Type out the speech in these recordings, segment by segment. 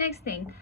Next thing,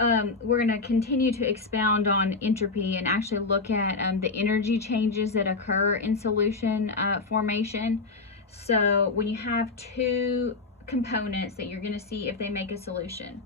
we're going to continue to expound on entropy and actually look at the energy changes that occur in solution formation. So when you have two components that you're going to see if they make a solution,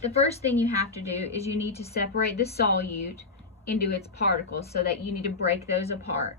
the first thing you have to do is you need to separate the solute into its particles, so that you need to break those apart.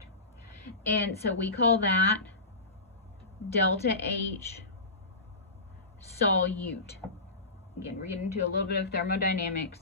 And so we call that delta H solute. Again, we're getting into a little bit of thermodynamics.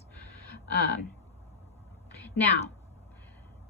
Now,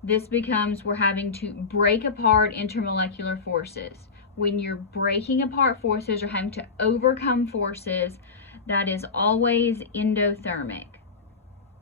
this becomes, we're having to break apart intermolecular forces. When you're breaking apart forces or having to overcome forces, that is always endothermic.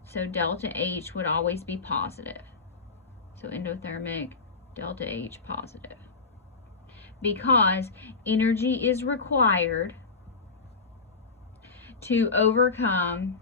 So delta H would always be positive. So endothermic, delta H positive. Because energy is required to overcome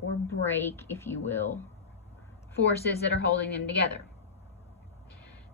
or break, if you will, forces that are holding them together.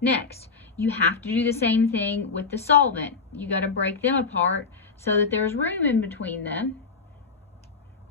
Next, you have to do the same thing with the solvent. You got to break them apart so that there's room in between them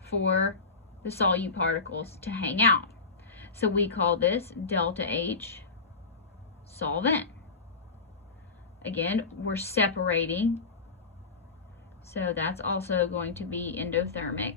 for the solute particles to hang out. So we call this delta H solvent. Again, we're separating, so that's also going to be endothermic.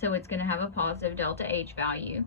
So it's going to have a positive delta H value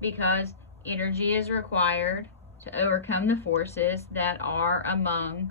because energy is required to overcome the forces that are among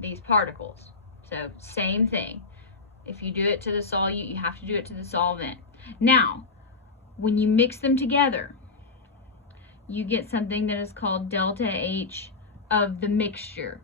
these particles. So same thing. If you do it to the solute, you have to do it to the solvent. Now, when you mix them together, you get something that is called delta H of the mixture.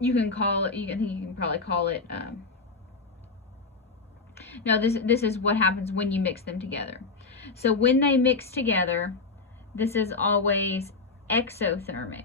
You can call it, I think you can probably call it, no, this is what happens when you mix them together. So when they mix together, this is always exothermic.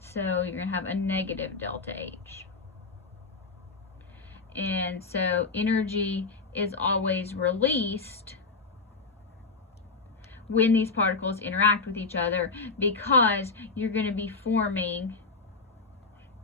So you're going to have a negative delta H. And so energy is always released when these particles interact with each other, because you're going to be forming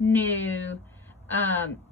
new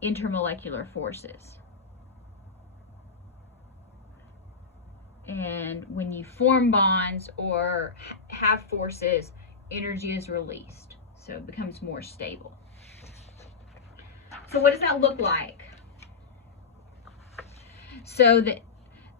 intermolecular forces. And when you form bonds or have forces, energy is released. So it becomes more stable. So what does that look like? So the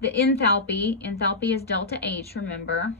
enthalpy is delta H, remember,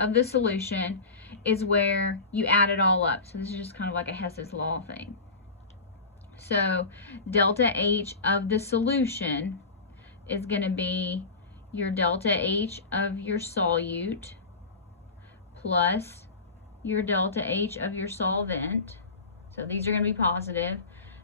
of the solution is where you add it all up. So this is just kind of like a Hess's law thing. So delta H of the solution is going to be your delta H of your solute plus your delta H of your solvent. So these are going to be positive,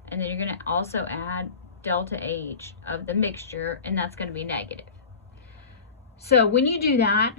and then you're going to also add delta H of the mixture, and that's going to be negative. So when you do that,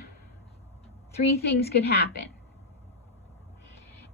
three things could happen.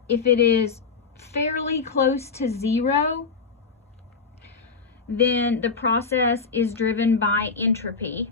If it is fairly close to zero, then the process is driven by entropy.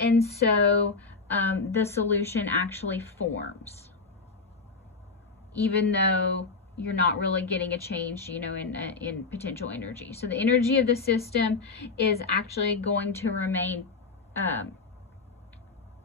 And so the solution actually forms, even though you're not really getting a change, in potential energy. So the energy of the system is actually going to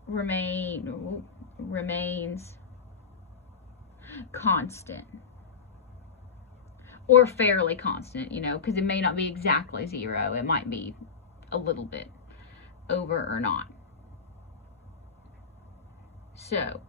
remains constant, or fairly constant, because it may not be exactly zero. It might be a little bit over or not. So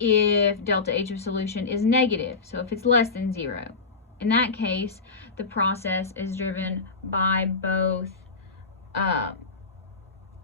if delta H of solution is negative, so if it's less than zero, in that case, the process is driven by both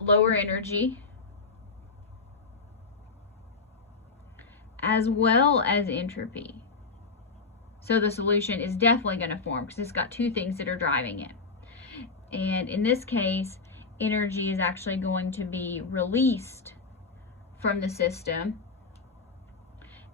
lower energy as well as entropy. So the solution is definitely going to form because it's got two things that are driving it. And in this case, energy is actually going to be released from the system.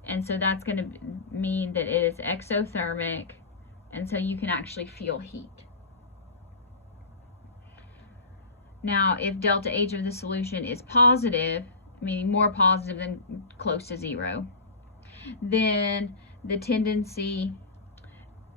And so that's going to mean that it is exothermic, and so you can actually feel heat. Now, if delta H of the solution is positive, meaning more positive than close to zero, then the tendency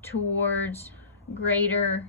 towards greater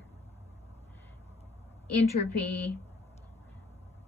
entropy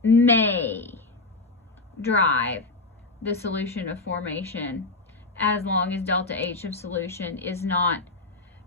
may drive the solution of formation, as long as delta H of solution is not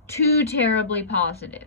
too terribly positive.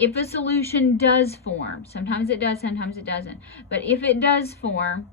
If a solution does form, sometimes it does, sometimes it doesn't, but if it does form,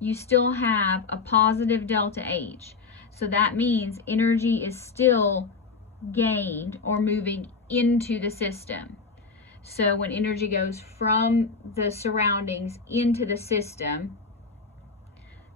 you still have a positive delta H. So that means energy is still gained or moving into the system. So when energy goes from the surroundings into the system,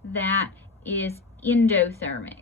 that is endothermic.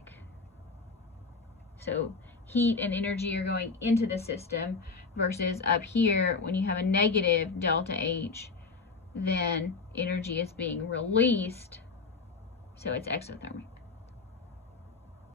So heat and energy are going into the system, versus up here, when you have a negative delta H, then energy is being released, so it's exothermic.